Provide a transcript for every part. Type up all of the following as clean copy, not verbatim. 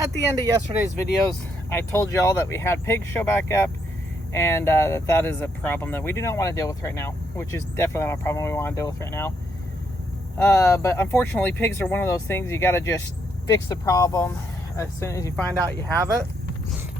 at the end of yesterday's videos, I told y'all that we had pigs show back up, and that is a problem that we do not want to deal with right now, which is definitely not a problem we want to deal with right now. But unfortunately, pigs are one of those things you got to just fix the problem as soon as you find out you have it.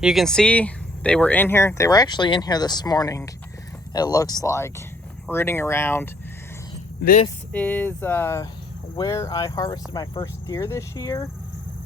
You can see they were in here. They were actually in here this morning, it looks like, rooting around. This is where I harvested my first deer this year,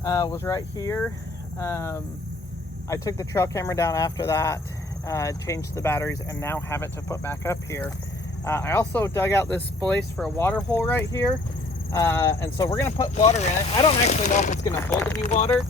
was right here. I took the trail camera down after that, changed the batteries, and now have it to put back up here. I also dug out this place for a water hole right here, and so we're going to put water in it. I don't actually know if it's going to hold any water,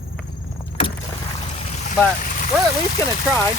but we're at least going to try.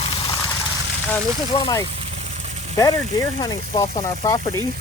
This is one of my better deer hunting spots on our property.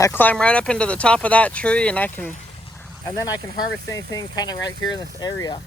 I climb right up into the top of that tree, and then I can harvest anything kind of right here in this area.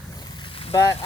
But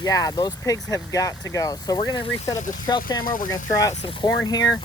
yeah, those pigs have got to go. So we're gonna reset up this trail camera. We're gonna throw out some corn here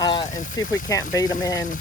and see if we can't bait them in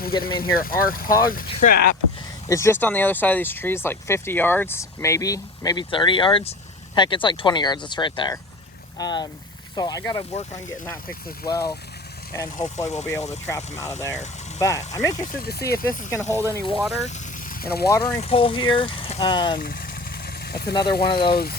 and get them in here. Our hog trap is just on the other side of these trees, like 50 yards, maybe 30 yards. Heck, it's like 20 yards, it's right there. So I gotta work on getting that fixed as well, and hopefully we'll be able to trap them out of there. But I'm interested to see if this is gonna hold any water in a watering hole here. That's another one of those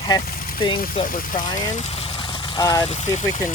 test things that we're trying to see if we can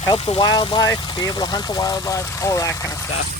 help the wildlife, be able to hunt the wildlife, all that kind of stuff.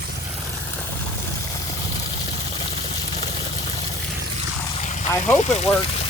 I hope it works.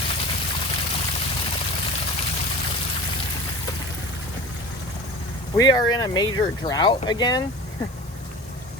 We are in a major drought again.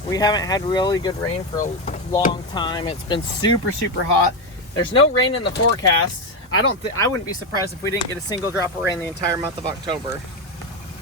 We haven't had really good rain for a long time. It's been super, super hot. There's no rain in the forecast. I wouldn't be surprised if we didn't get a single drop of rain the entire month of October.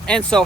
And so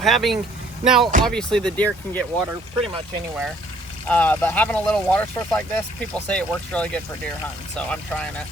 now obviously the deer can get water pretty much anywhere. But having a little water source like this, people say it works really good for deer hunting. So I'm trying it.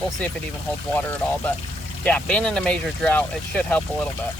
We'll see if it even holds water at all. But yeah, being in a major drought, it should help a little bit.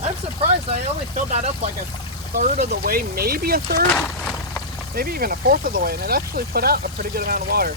I'm surprised I only filled that up like a third of the way, maybe a third, maybe even a fourth of the way, and it actually put out a pretty good amount of water.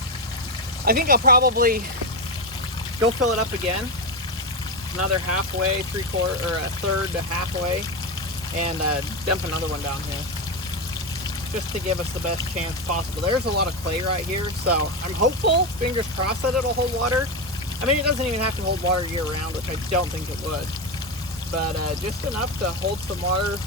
I think I'll probably go fill it up again, another halfway, three-quarter, or a third to halfway, and dump another one down here, just to give us the best chance possible. There's a lot of clay right here, so I'm hopeful, fingers crossed, that it'll hold water. I mean, it doesn't even have to hold water year-round, which I don't think it would. But just enough to hold some water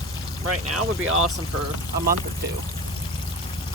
right now would be awesome for a month or two.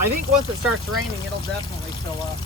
I think once it starts raining, it'll definitely fill up.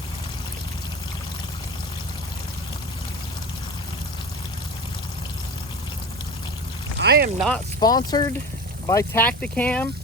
I am not sponsored by Tacticam,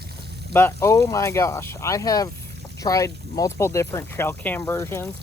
but oh my gosh, I have tried multiple different trail cam versions,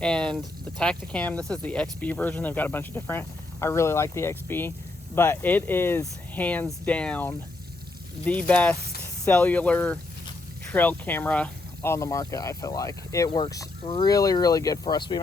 and the Tacticam, this is the XB version. They've got a bunch of different. I really like the XB. But it is hands down the best cellular trail camera on the market, I feel like. It works really, really good for us. I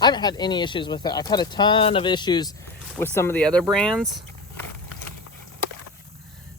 haven't had any issues with it. I've had a ton of issues with some of the other brands.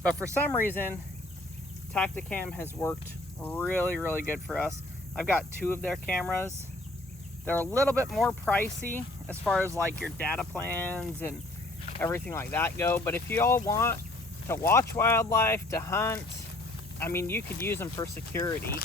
But for some reason, Tacticam has worked really, really good for us. I've got two of their cameras. They're a little bit more pricey as far as like your data plans and everything like that go, but if you all want to watch wildlife, to hunt, I mean, you could use them for security,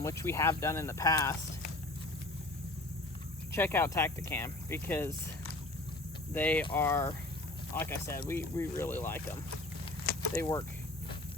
which we have done in the past. Check out Tacticam, because they are like I said, we really like them. They work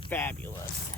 fabulous.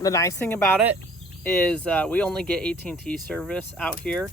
The nice thing about it is we only get AT&T service out here.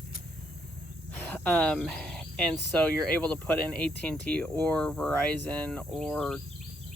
And so you're able to put in AT&T or Verizon or,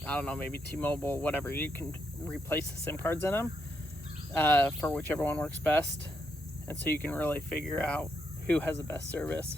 I don't know, maybe T-Mobile, whatever. You can replace the SIM cards in them for whichever one works best. And so you can really figure out who has the best service.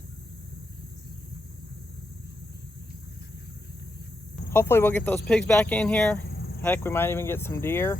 Hopefully we'll get those pigs back in here. Heck, we might even get some deer.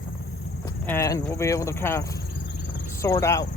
And we'll be able to kind of sort out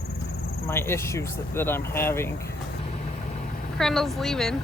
my issues that I'm having. Crandall's leaving.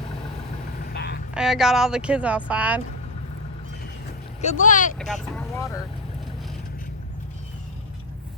I got all the kids outside. Good luck. I got some more water.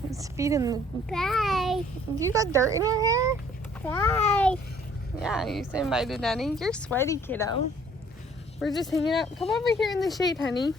He's feeding. Bye. You got dirt in your hair? Bye. Yeah, you saying bye to Daddy? You're sweaty, kiddo. We're just hanging out. Come over here in the shade, honey.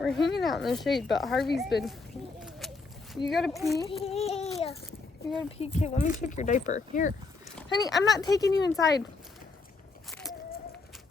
We're hanging out in the shade, but Harvey's been... You gotta pee? You gotta pee, kid. Let me check your diaper. Here. Honey, I'm not taking you inside.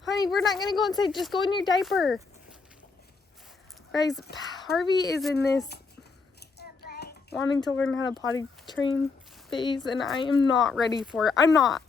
Honey, we're not gonna go inside. Just go in your diaper. Guys, Harvey is in this wanting to learn how to potty train phase, and I am not ready for it. I'm not.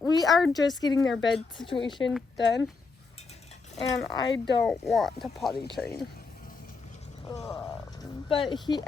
We are just getting their bed situation done, and I don't want to potty train. But he's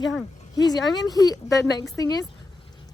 young. He's young, and the next thing is,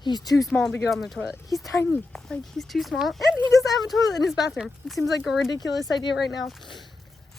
he's too small to get on the toilet. He's tiny. Like, he's too small, and he doesn't have a toilet in his bathroom. It seems like a ridiculous idea right now.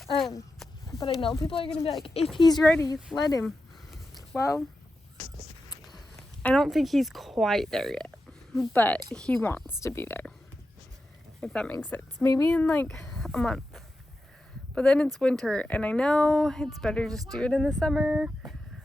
But I know people are gonna be like, if he's ready, let him. Well, I don't think he's quite there yet, but he wants to be there, if that makes sense. Maybe in like a month, but then it's winter, and I know it's better just do it in the summer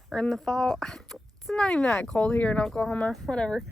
or in the fall. It's not even that cold here in Oklahoma, whatever.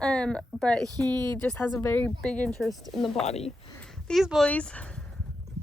But he just has a very big interest in the potty. These boys,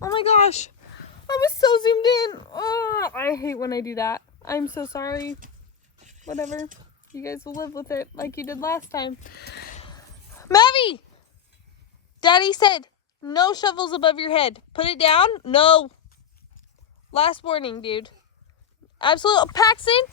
oh my gosh, I was so zoomed in. Oh, I hate when I do that. I'm so sorry. Whatever. You guys will live with it like you did last time. Mavi! Daddy said, no shovels above your head. Put it down? No. Last warning, dude. Absolute. Paxton?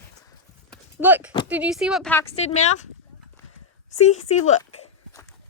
Look, did you see what Pax did, Mav? See, look.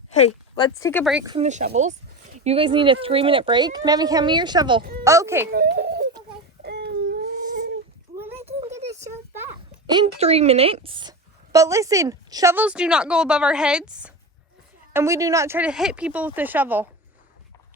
Hey, let's take a break from the shovels. You guys need a 3-minute break. Mavi, hand me your shovel. Okay. When I can get a shovel back? In 3 minutes. But listen, shovels do not go above our heads. And we do not try to hit people with the shovel.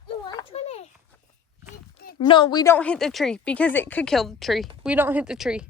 No, I'm trying to hit the... No, we don't hit the tree because it could kill the tree. We don't hit the tree.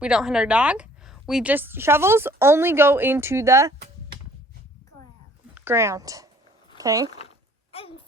We don't hit our dog. We just, shovels only go into the ground. Okay? And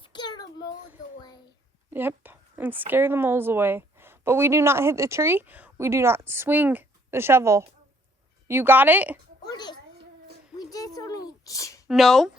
scare the moles away. Yep. And scare the moles away. But we do not hit the tree. We do not swing the shovel. You got it? We just only... No.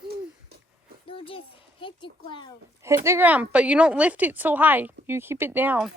No, just hit the ground. Hit the ground, but you don't lift it so high. You keep it down.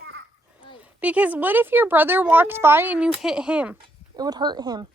Because what if your brother walks by and you hit him? It would hurt him.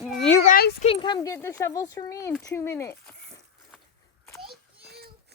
You guys can come get the shovels for me in 2 minutes. Thank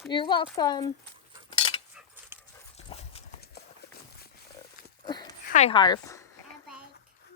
you. You're welcome. Hi, Harv.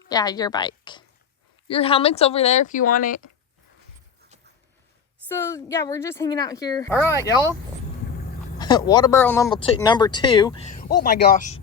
Yeah, your bike. Your helmet's over there if you want it. So, yeah, we're just hanging out here. All right, y'all. Water barrel number two. Oh my gosh.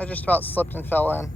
I just about slipped and fell in.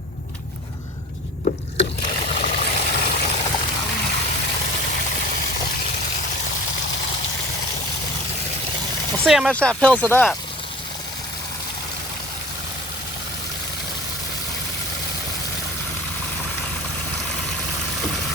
We'll see how much that fills it up.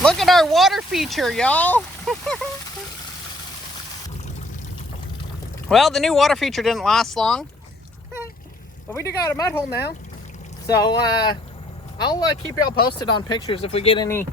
Look at our water feature, y'all. Well, the new water feature didn't last long. But we do got a mud hole now. So I'll keep y'all posted on pictures if we get any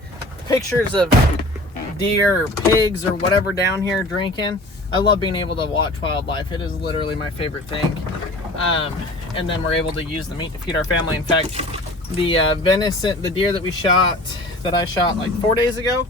pictures of deer or pigs or whatever down here drinking. I love being able to watch wildlife. It is literally my favorite thing. And then we're able to use the meat to feed our family. In fact, the venison, the deer that I shot like 4 days ago,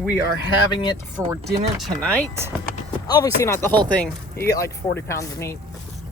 we are having it for dinner tonight. Obviously not the whole thing. You get like 40 pounds of meat.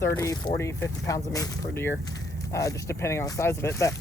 30, 40, 50 pounds of meat per deer, just depending on the size of it. But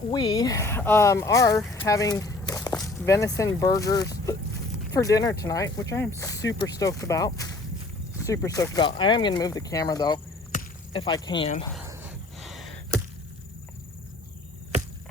we are having venison burgers for dinner tonight, which I am super stoked about. Super stoked about. I am going to move the camera though, if I can.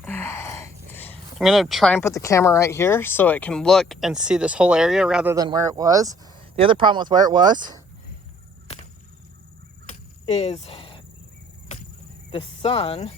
I'm going to try and put the camera right here so it can look and see this whole area rather than where it was. The other problem with where it was is the sun,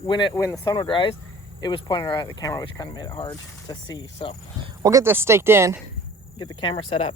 when the sun would rise, it was pointing right at the camera, which kind of made it hard to see. So we'll get this staked in, get the camera set up,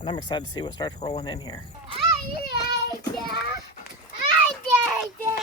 and I'm excited to see what starts rolling in here.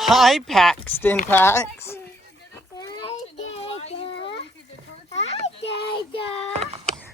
Hi, Paxton Pax.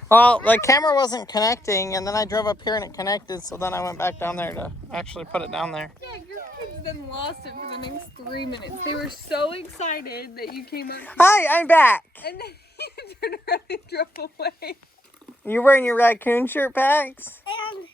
Well, the camera wasn't connecting, and then I drove up here and it connected, so then I went back down there to actually put it down there. Yeah, your kids then lost it for the next 3 minutes. They were so excited that you came up here. Hi, I'm back. And then you turned around and drove away. You wearing your raccoon shirt, Pax? And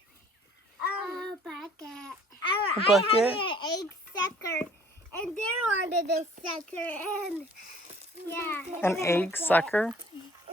a bucket. A bucket? I had an egg sucker, and they wanted a sucker, and yeah. An egg sucker?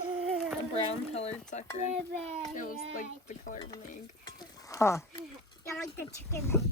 A brown colored sucker. It was like the color of an egg. Huh. Yeah, like the chicken egg.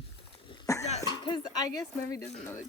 Yeah, because I guess Mary doesn't know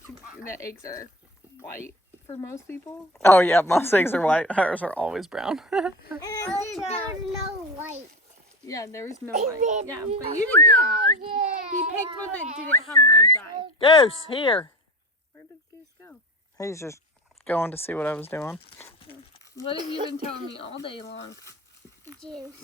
that eggs are white for most people. Oh yeah, most eggs are white. Ours are always brown. And there's no white. Yeah, there was no white. Yeah, but you did good. He picked one that didn't have red dye. Goose, here. Where did Goose go? He's just going to see what I was doing. What have you been telling me all day long? Juice.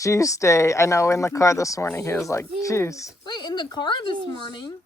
Juice day. I know, in the car this morning he was like, juice. Wait, in the car this morning?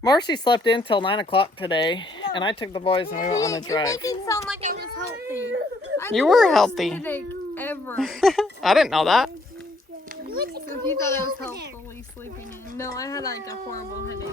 Marcy slept in till 9 o'clock today, and I took the boys and we went on the You're drive. making it sound like I was healthy. You were healthy. Headache ever. I didn't know that. So he thought I was healthfully sleeping in. No, I had like a horrible headache.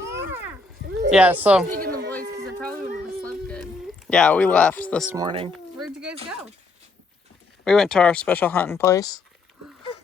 Yeah, so, Taking the boys because I probably wouldn't have slept good. yeah, we left this morning. Where'd you guys go? We went to our special hunting place.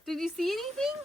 Did you see anything?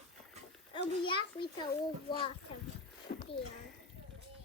Yeah, we saw a lot of deer.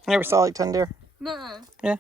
Never saw like 10 deer. Nuh-uh. Yeah.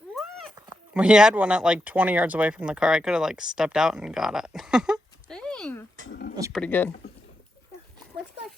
What? We had one at like 20 yards away from the car. I could have like stepped out and got it. Dang. It was pretty good.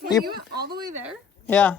Wait, you went all the way there? Yeah.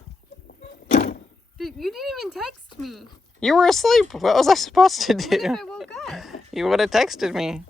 You didn't even text me. You were asleep. What was I supposed to What if do? I woke up? You would have texted me.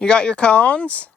You got your cones?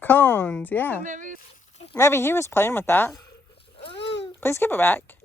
Cones, yeah. Maybe... Maybe he was playing with that. Please give it back.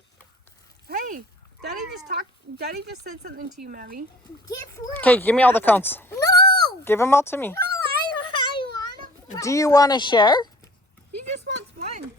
Hey, Daddy just said something to you, Maddie. Guess what? Okay, give me all the cones. No! Give them all to me. No, I want to. Do you want to share? He just wants one.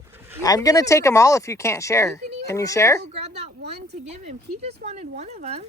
I'm going to take them all if you can't share. Can you share? Go grab that one to give him. He just wanted one of them.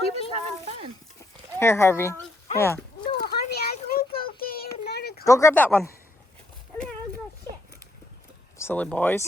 He was having fun. Here, Harvey. Yeah. No, Harvey, I can go get another car. Go grab that one. And then I'll go sit. Silly boys.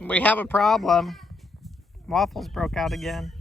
We have a problem. Waffles broke out again.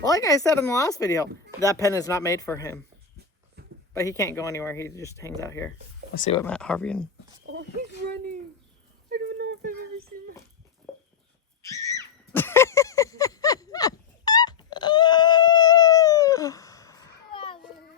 Like I said in the last video, that pen is not made for him. But he can't go anywhere. He just hangs out here. Let's see what Matt Harvey and... Oh, he's running. I don't know if I've ever seen that.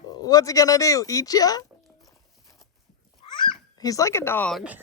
What's he gonna do? Eat ya? He's like a dog. Okay,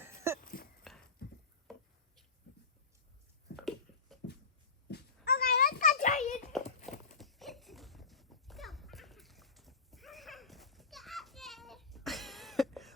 let's go try it.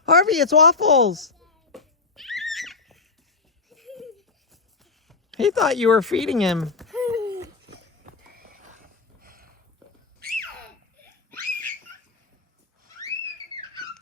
Harvey, it's Waffles. He thought you were feeding him.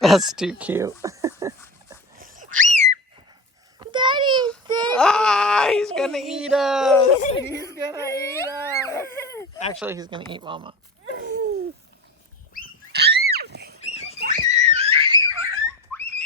That's too cute. Daddy, Ah, he's gonna eat us. He's gonna eat us. Actually, he's gonna eat Mama.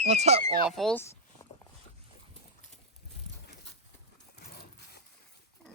What's up, Waffles?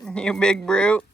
You big brute.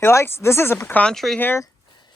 He likes, this is a pecan tree here.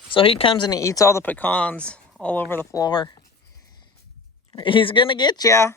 So he comes and he eats all the pecans all over the floor. He's gonna get ya.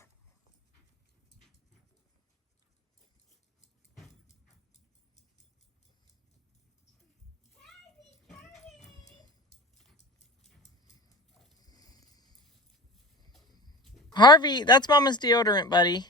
Harvey, that's Mama's deodorant, buddy.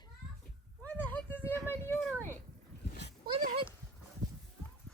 Why the heck does he have my deodorant? Why the heck?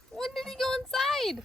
When did he go inside?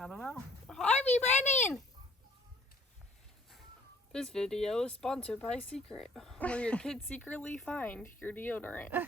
I don't know. Harvey, Brennan! This video is sponsored by Secret, where your kids secretly find your deodorant.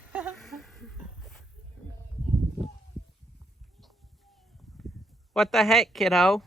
What the heck, kiddo?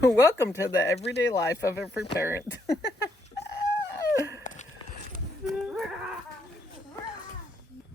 Welcome to the everyday life of every parent.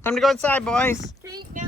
Time to go inside, boys.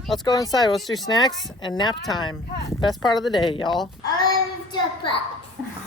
Let's go inside. Let's do snacks and nap time. Best part of the day, y'all.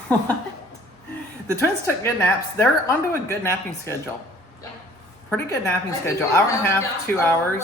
What? The twins took good naps. They're onto a good napping schedule. Yeah. Pretty good napping schedule. Hour and a half, 2 hours.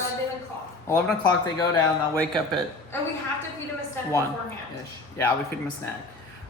11 o'clock they go down. They'll wake up at And we have to feed him a snack 1-ish. beforehand. Yeah, we feed them a snack.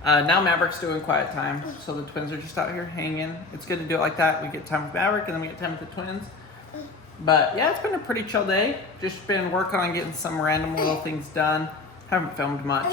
Now Maverick's doing quiet time, so the twins are just out here hanging. It's good to do it like that. We get time with Maverick, and then we get time with the twins. But yeah, it's been a pretty chill day. Just been working on getting some random little things done. Haven't filmed much.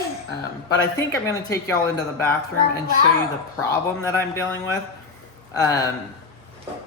But I think I'm going to take y'all into the bathroom and show you the problem that I'm dealing with. And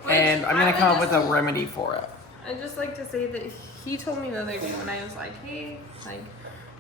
I'm going to come up with a remedy for it. I'd just like to say that he told me the other day when I was like, hey, like,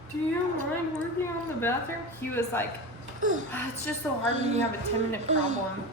do you mind working on the bathroom? He was like, it's just so hard when you have a 10-minute problem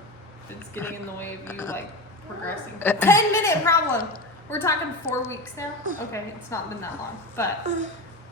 that's getting in the way of you, like, progressing. 10-minute problem! We're talking 4 weeks now. Okay, it's not been that long, but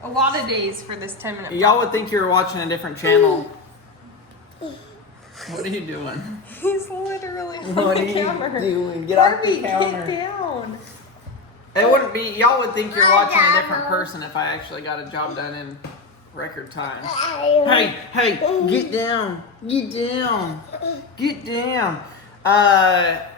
a lot of days for this 10-minute problem. Y'all would think you were watching a different channel. What are you doing? He's literally on What the are you counter. doing? Get off Harvey, the counter. get down. It wouldn't be, y'all would think you're watching a different person if I actually got a job done in record time. Hey, get down. Get down. Get down.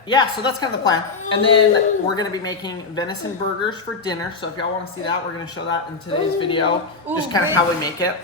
Yeah, so that's kind of the plan. And then we're going to be making venison burgers for dinner. So if y'all want to see that, we're going to show that in today's video. Just kind of how we make it.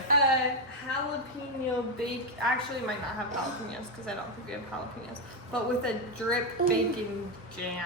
Jalapeno bake. Actually, it might not have jalapenos because I don't think we have jalapenos. But with a drip bacon jam.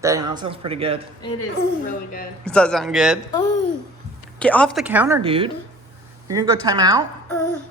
Dang, that sounds pretty good. It is really good. Does that sound good? Get off the counter, dude. You're going to go time out?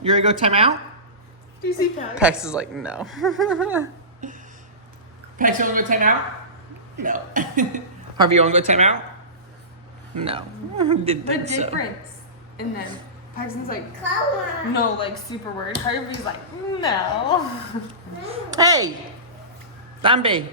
You're going to go time out? Do you see Pax? Pax is like, no. Pax, you want to go time out? No. Harvey, you want to go time out? No. The difference. And then Paxton's like, no, like super worried. Harvey's like, no. Hey, Bambi.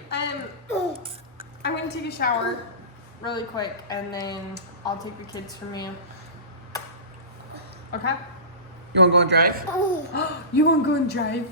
I'm going to take a shower really quick and then I'll take the kids from you. Okay? You want to go and drive? You want to go and drive?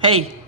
Hey,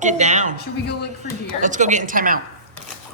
get down. Should we go look for deer? Let's go get in timeout.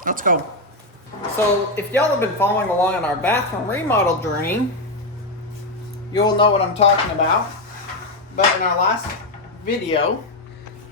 Let's go. So, if y'all have been following along on our bathroom remodel journey, you'll know what I'm talking about. But in our last video,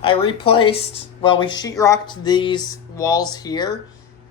I replaced, well, we sheetrocked these walls here.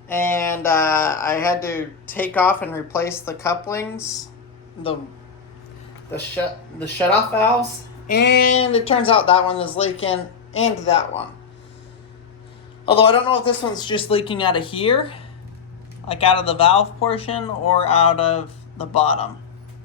And I had to take off and replace the couplings, the shut-off valves. And it turns out that one is leaking, and that one. Although I don't know if this one's just leaking out of here, like out of the valve portion, or out of the bottom.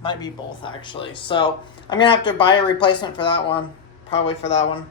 Might be both, actually. So I'm going to have to buy a replacement for that one. Probably for that one.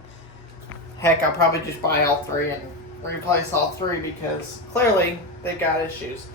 Heck, I'll probably just buy all three and replace all three because clearly they got issues.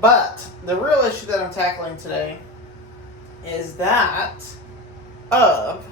But the real issue that I'm tackling today is that of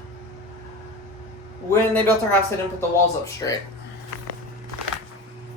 when they built their house, they didn't put the walls up straight.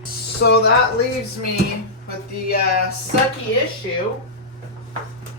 So that leaves me with the sucky issue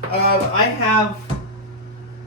of I have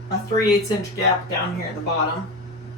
a 3/8 inch gap down here at the bottom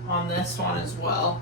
on this one as well.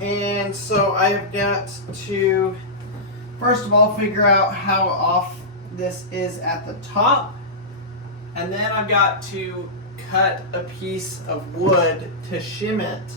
And so I've got to, first of all, figure out how off this is at the top. And then I've got to cut a piece of wood to shim it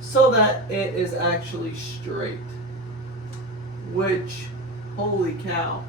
so that it is actually straight. Which, holy cow.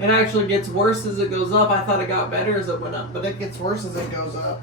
It actually gets worse as it goes up. I thought it got better as it went up, but it gets worse as it goes up.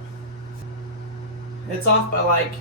It's off by like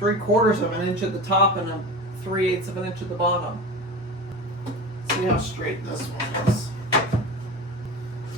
3/4 of an inch at the top and 3/8 of an inch at the bottom. See how straight this one is.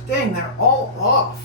Dang, they're all off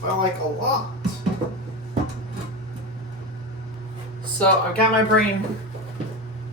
by like a lot. So I've got my brain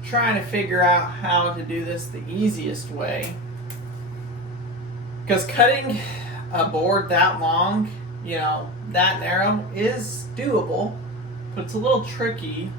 trying to figure out how to do this the easiest way. Because cutting a board that long, you know, that narrow is doable, but it's a little tricky.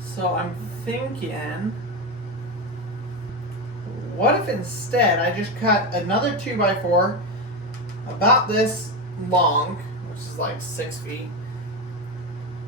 So I'm thinking, what if instead I just cut another 2x4 about this long, which is like 6 feet,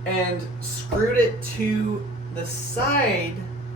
and screwed it to the side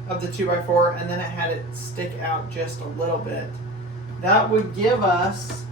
of the 2x4, and then it had it stick out just a little bit. That would give us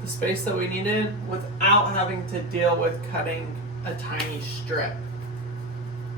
the space that we needed without having to deal with cutting a tiny strip.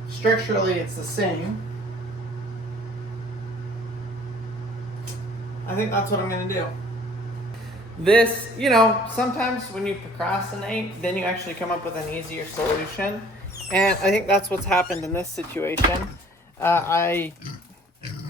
Structurally, it's the same. I think that's what I'm going to do. This, you know, sometimes when you procrastinate, then you actually come up with an easier solution. And I think that's what's happened in this situation.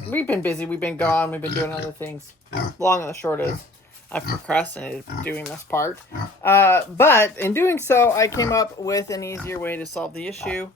We've been busy, we've been gone, we've been doing other things. Long and the short is, I've procrastinated doing this part. But in doing so, I came up with an easier way to solve the issue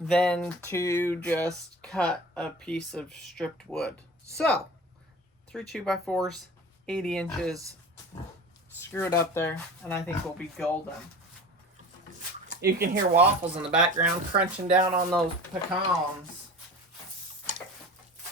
than to just cut a piece of stripped wood. So, 3 2x4s, 80 inches, screw it up there, and I think we'll be golden. You can hear Waffles in the background crunching down on those pecans.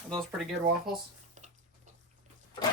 Are those pretty good, Waffles? See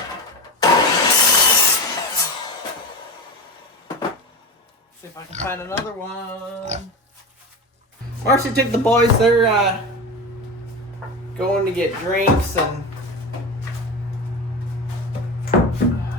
if I can find another one. Marcy took the boys. They're going to get drinks, and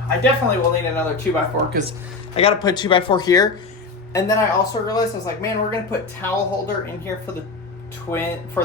I definitely will need another 2x4 because I got to put 2x4 here. And then I also realized, I was like, man, we're going to put towel holder in here for the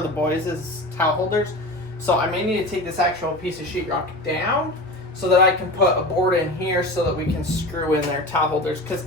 boys' towel holders. So I may need to take this actual piece of sheetrock down so that I can put a board in here so that we can screw in their towel holders. Because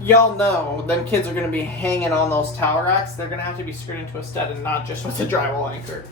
y'all know, them kids are going to be hanging on those towel racks. They're going to have to be screwed into a stud and not just with a drywall anchor.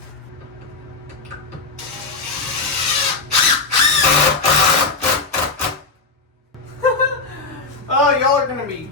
Oh, y'all are going to be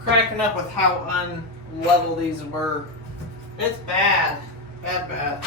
cracking up with how unlevel these were. It's bad. Bad.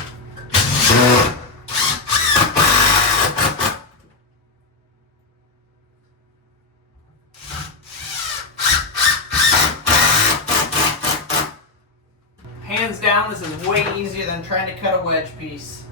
Hands down, this is way easier than trying to cut a wedge piece.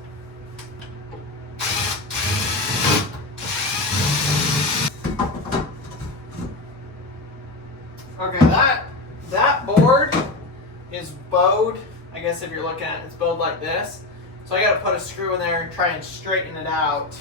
Okay, that board is bowed. I guess if you're looking at it, it's bowed like this. So I gotta put a screw in there and try and straighten it out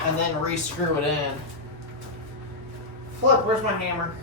and then re-screw it in. Flip, where's my hammer?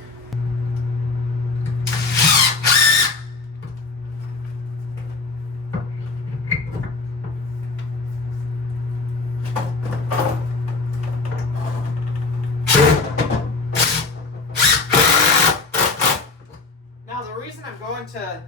To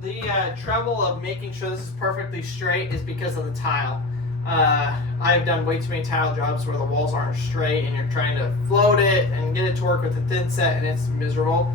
the trouble of making sure this is perfectly straight is because of the tile. I've done way too many tile jobs where the walls aren't straight and you're trying to float it and get it to work with a thin set and it's miserable.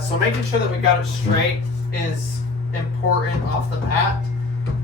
So making sure that we got it straight is important off the bat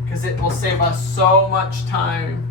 because it will save us so much time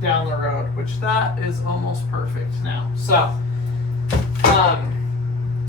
down the road, which that is almost perfect now. So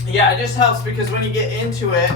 yeah, it just helps because when you get into it,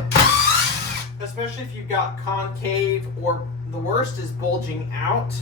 especially if you've got concave or the worst is bulging out,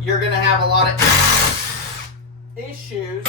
you're going to have a lot of issues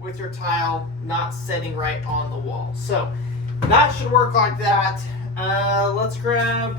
with your tile not setting right on the wall. So that should work like that. Let's grab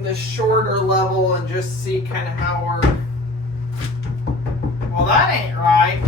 the shorter level and just see kind of how we're... Well, that ain't right.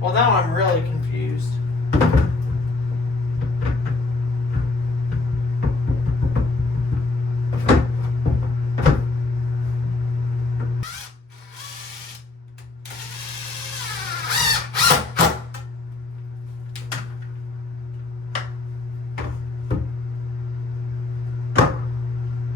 Well, now I'm really confused.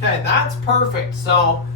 Okay, that's perfect. So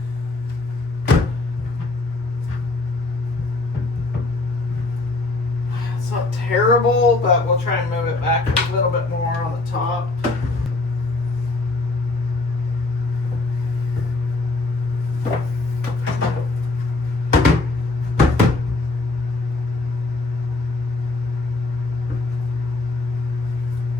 it's not terrible, but we'll try and move it back a little bit more on the top.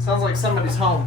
Sounds like somebody's home.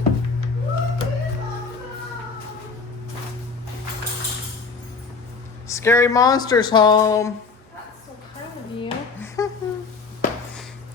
Scary monster's home. That's so kind of you.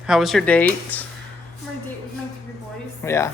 How was your date? My date with my 3 boys. Yeah.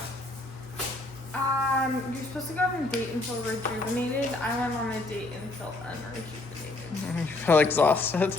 You're supposed to go on a date until rejuvenated. I went on a date until unrejuvenated. You feel exhausted.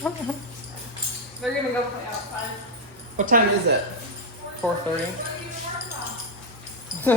They're gonna go play outside. What time is it? 4:30.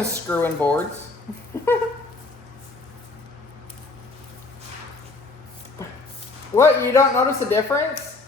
Screwing boards. What? You don't notice a difference?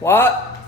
What?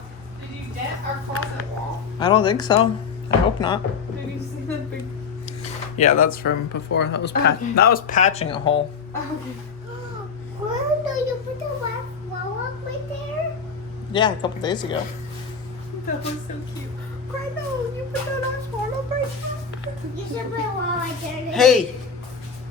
Did you dent our closet wall? I don't think so. I hope not. Did you see that big? Yeah, that's from before. That was Okay. that was patching a hole. Okay. Well, no, you put the wall up right there? Yeah, a couple days ago. That was so cute. Grandma, you put that nice wall up right there. You should put a wall right there. Hey,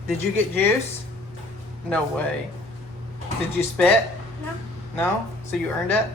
did you get juice? No way. Did you spit? No. No? So you earned it?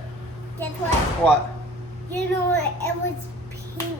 Guess what? What? You know what? It was pink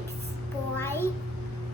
Sprite.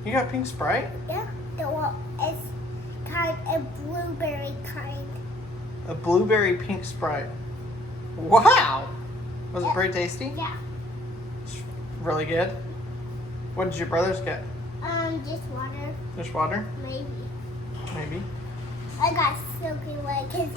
You got pink Sprite? Yeah. The one is kind of blueberry kind. A blueberry pink Sprite. Wow! Was it very tasty? Yeah. Really good? What did your brothers get? Just water. Just water? Maybe. Maybe. I got soaking wet because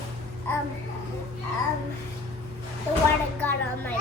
the water got on my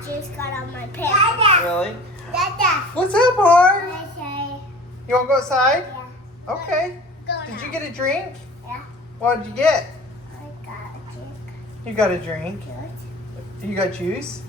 the juice got on my pants. Really? Dada. What's up, Bart? I say, You want to go outside? yeah. Okay. Go Did now. you get a drink? Yeah. What did you get? I got a drink. You got a drink. Good. You got juice?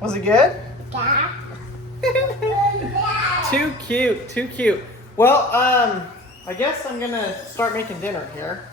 Was it good? Yeah. Too cute, too cute. Well, I guess I'm gonna start making dinner here.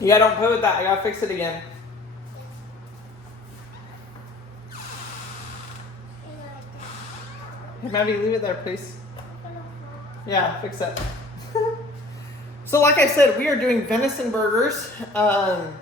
Yeah, don't play with that. I gotta fix it again. Hey, Maddie, leave it there, please. Yeah, fix it. So, like I said, we are doing venison burgers, and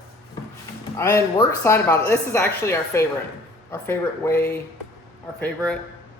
we're excited about it. This is actually our favorite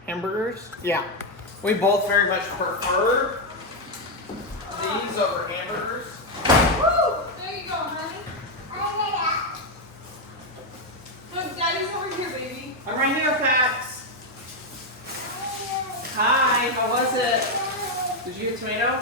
hamburgers. Yeah, we both very much prefer these over hamburgers. Woo! There you go, honey. Look, Daddy's over here, baby. I'm right here, Pax. Hi, how was it? Did you get tomato?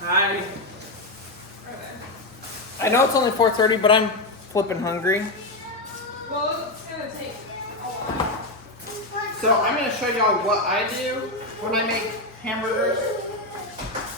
Hi. Right there. I know it's only 4:30, but I'm flipping hungry. Well, it's gonna take a while. So I'm going to show y'all what I do when I make hamburgers.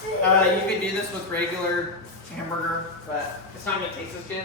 You could do this with regular hamburger, but it's not going to taste as good.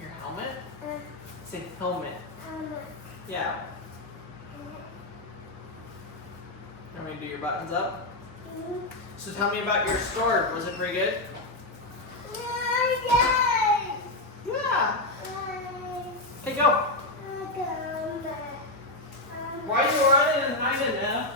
Your helmet? Say helmet. Yeah. Want me to do your buttons up? So tell me about your store. Was it pretty good? Yeah. Hey, go. Why are you running and hiding now?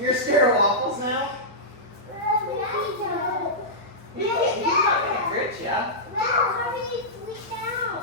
You're scared of waffles now? He's not gonna grit ya.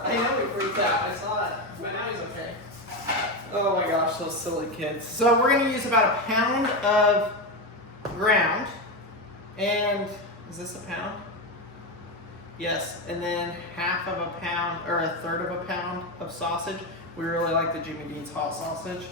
I know he freaked out. I saw it. But now he's okay. Oh my gosh, those silly kids. So we're gonna use about a pound of ground. And is this a pound? Yes, and then half of a pound or a third of a pound of sausage. We really like the Jimmy Dean's hot sausage.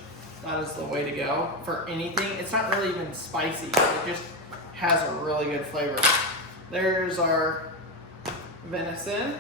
That is the way to go for anything. It's not really even spicy. It just has a really good flavor. There's our venison.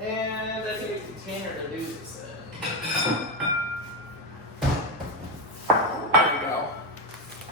And I need a container to do this in. There we go.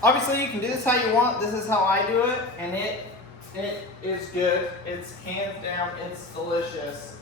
Obviously, you can do this how you want. This is how I do it, and it is good. It's hands down, it's delicious.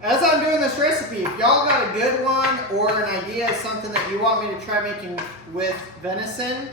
As I'm doing this recipe, if y'all got a good one or an idea of something that you want me to try making with venison,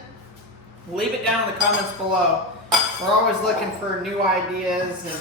leave it down in the comments below. We're always looking for new ideas and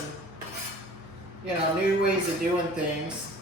new ways of doing things.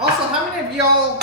Also, how many of y'all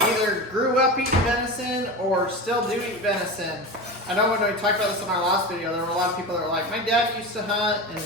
either grew up eating venison or still do eat venison? I know when we talked about this in our last video, there were a lot of people that were like, my dad used to hunt and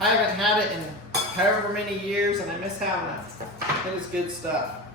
I haven't had it in however many years and I miss having it. It is good stuff.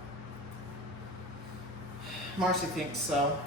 Marcy thinks so.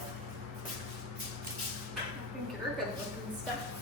I think you're good looking stuff.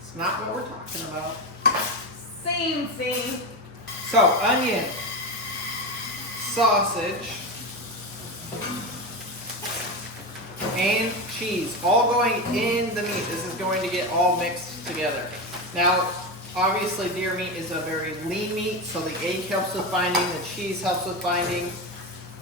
It's not what we're talking about. Same thing. So, onion, sausage, and cheese, all going in the meat. This is going to get all mixed together. Now, obviously deer meat is a very lean meat, so the egg helps with binding, the cheese helps with binding.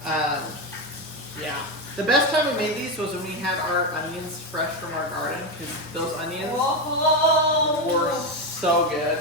Yeah. The best time we made these was when we had our onions fresh from our garden, because those onions were so good.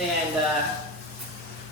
And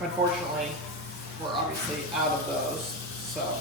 unfortunately, we're obviously out of those, so.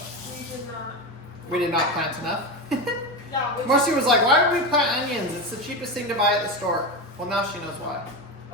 We did not plant enough. No, Marcy was like, why would we plant onions? It's the cheapest thing to buy at the store. Well, now she knows why.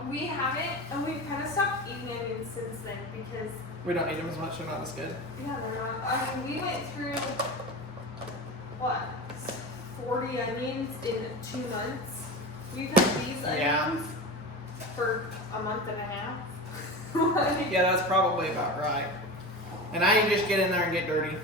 we haven't, and we've kind of stopped eating onions since then because We don't eat them as much, they're not as good. yeah, they're not. I mean, we went through what 40 onions in 2 months. We've had these onions for a month and a half. Yeah, that's probably about right. And now you just get in there and get dirty.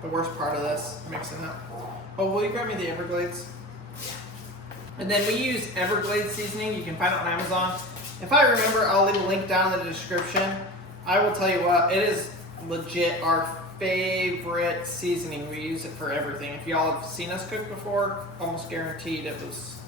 The worst part of this, mixing up. Oh, will you grab me the Everglades? And then we use Everglades seasoning. You can find it on Amazon. If I remember, I'll leave a link down in the description. I will tell you what, it is legit our favorite seasoning. We use it for everything. If y'all have seen us cook before, almost guaranteed it was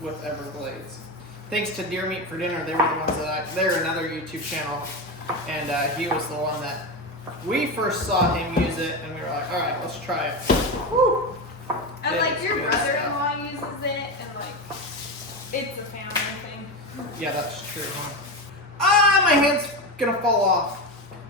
with Everglades. Thanks to Deer Meat for Dinner, they were the ones that they're another YouTube channel, and he was the one that we first saw him use it, and we were like, all right, let's try it. Woo! And like your brother-in-law uses it, and like it's a family thing. Yeah, that's true, huh? Ah, my hand's gonna fall off.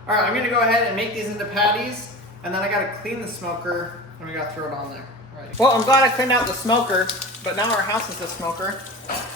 All right, I'm gonna go ahead and make these into patties, and then I gotta clean the smoker, and we gotta throw it on there. Right. Well, I'm glad I cleaned out the smoker, but now our house is a smoker.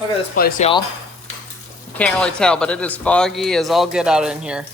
Look at this place, y'all. You can't really tell, but it is foggy as all get out in here.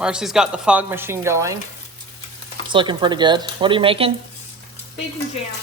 Marcy's got the fog machine going. It's looking pretty good. What are you making? Bacon jam.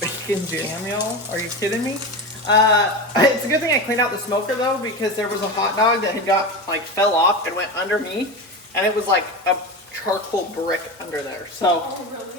Bacon jam, y'all? Are you kidding me? It's a good thing I cleaned out the smoker though, because there was a hot dog that had fell off and went under me, and it was like a charcoal brick under there. So,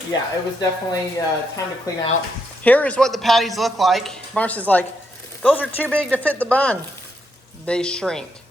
yeah, it was definitely time to clean out. Here is what the patties look like. Marcy's like, those are too big to fit the bun. They shrink.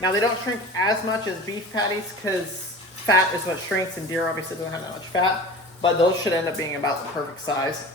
Now, they don't shrink as much as beef patties because fat is what shrinks, and deer obviously don't have that much fat, but those should end up being about the perfect size.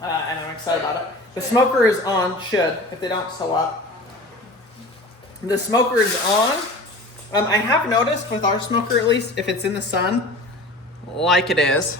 And I'm excited about it. The smoker is on, if they don't sew up. The smoker is on. I have noticed with our smoker, at least, if it's in the sun, like it is,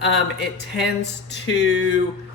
it tends to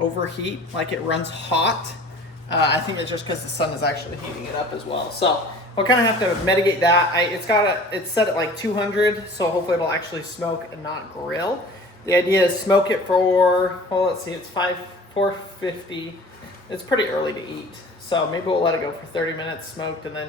overheat, like it runs hot. I think it's just because the sun is actually heating it up as well. So we'll kind of have to mitigate that. It's set at like 200, so hopefully it'll actually smoke and not grill. The idea is smoke it for, well, let's see, it's 4:50. It's pretty early to eat. So So maybe we'll let it go for 30 minutes smoked and then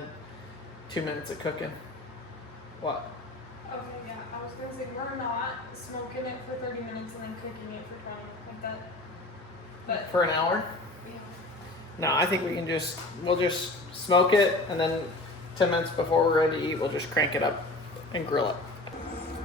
2 minutes of cooking. What? Okay, yeah, I was gonna say we're not smoking it for 30 minutes and then cooking it for 20 like that. But For an hour? yeah. No, I think we'll just smoke it and then 10 minutes before we're ready to eat, we'll just crank it up and grill it.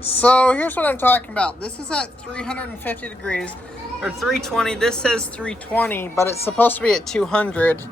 So here's what I'm talking about. This is at 350 degrees, or 320. This says 320, but it's supposed to be at 200.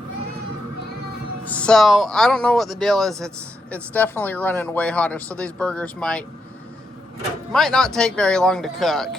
So I don't know what the deal is. It's definitely running way hotter, so these burgers might not take very long to cook.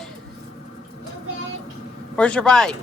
Where's your bike?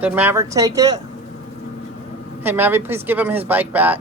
Did Maverick take it? Hey, Maverick, please give him his bike back.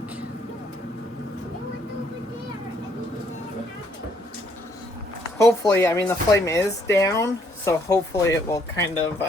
Hopefully, I mean, the flame is down, so hopefully it will kind of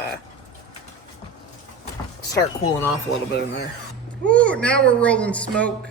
start cooling off a little bit in there. Woo, now we're rolling smoke.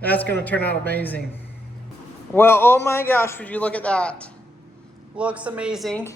That's going to turn out amazing. Well, oh my gosh, would you look at that? Looks amazing.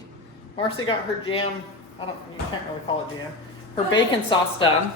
Marcy got her jam. You can't really call it jam. Her bacon sauce done.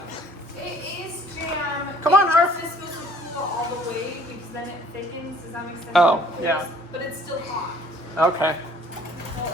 It is jam. Come on, Harv. It's supposed to cool all the way because then it thickens. Does that make sense? Oh, yeah. But it's still hot. Okay.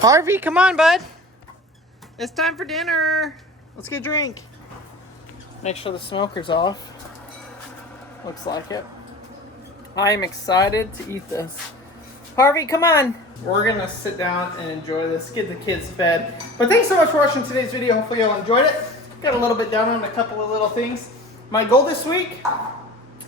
Harvey, come on, bud. It's time for dinner. Let's get a drink. Make sure the smoker's off. Looks like it. I am excited to eat this. Harvey, come on. We're gonna sit down and enjoy this, get the kids fed. But thanks so much for watching today's video. Hopefully y'all enjoyed it. Got a little bit down on a couple of little things. My goal this week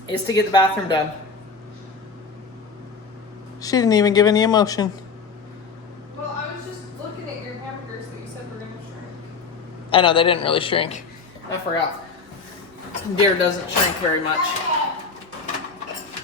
is to get the bathroom done. She didn't even give any emotion. Well, I was just looking at your hamburgers that you said were gonna shrink. I know, they didn't really shrink. I forgot. Deer doesn't shrink very much.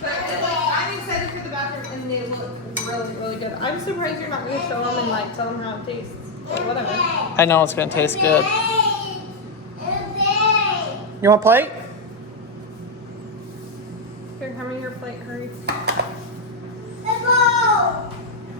But I'm excited for the bathroom and they look really, really good. I'm surprised you're not gonna show them and like tell them how it tastes. But whatever. I know it's gonna taste good. You want a plate? Here, hand me your plate, hurry.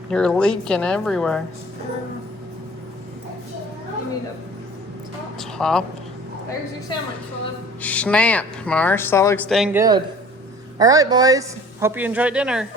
You're leaking everywhere. You need a Top. There's your sandwich, Philip. Snap, Marsh. That looks dang good. All right, boys. Hope you enjoyed dinner.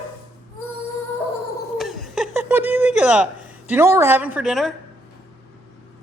What do you think of that? Do you know what we're having for dinner?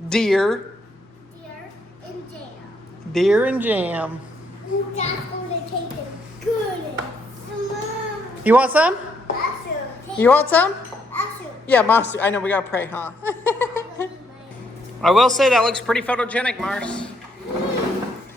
Deer. And jam. Deer and jam. That's gonna taste good. You want some? You want some? Actually, Yeah, Masu. I know, we gotta pray, huh? I will say that looks pretty photogenic, Mars.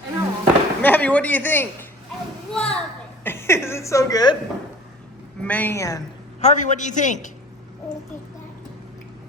I know. Mabby, what do you think? I love it. Is it so good? Man. Harvey, what do you think?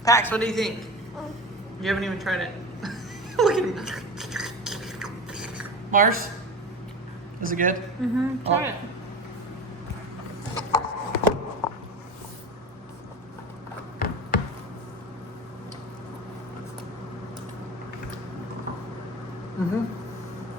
Pax, what do you think? You haven't even tried it. Look at him. Mars? Is it good? Mm-hmm. Try it.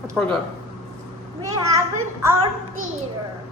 That's pretty good. We have our deer.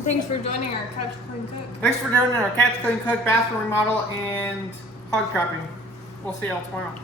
Thanks for joining our Couch Clean Cook. Thanks for joining our Catch Clean Cook bathroom remodel and hog trapping. We'll see y'all tomorrow.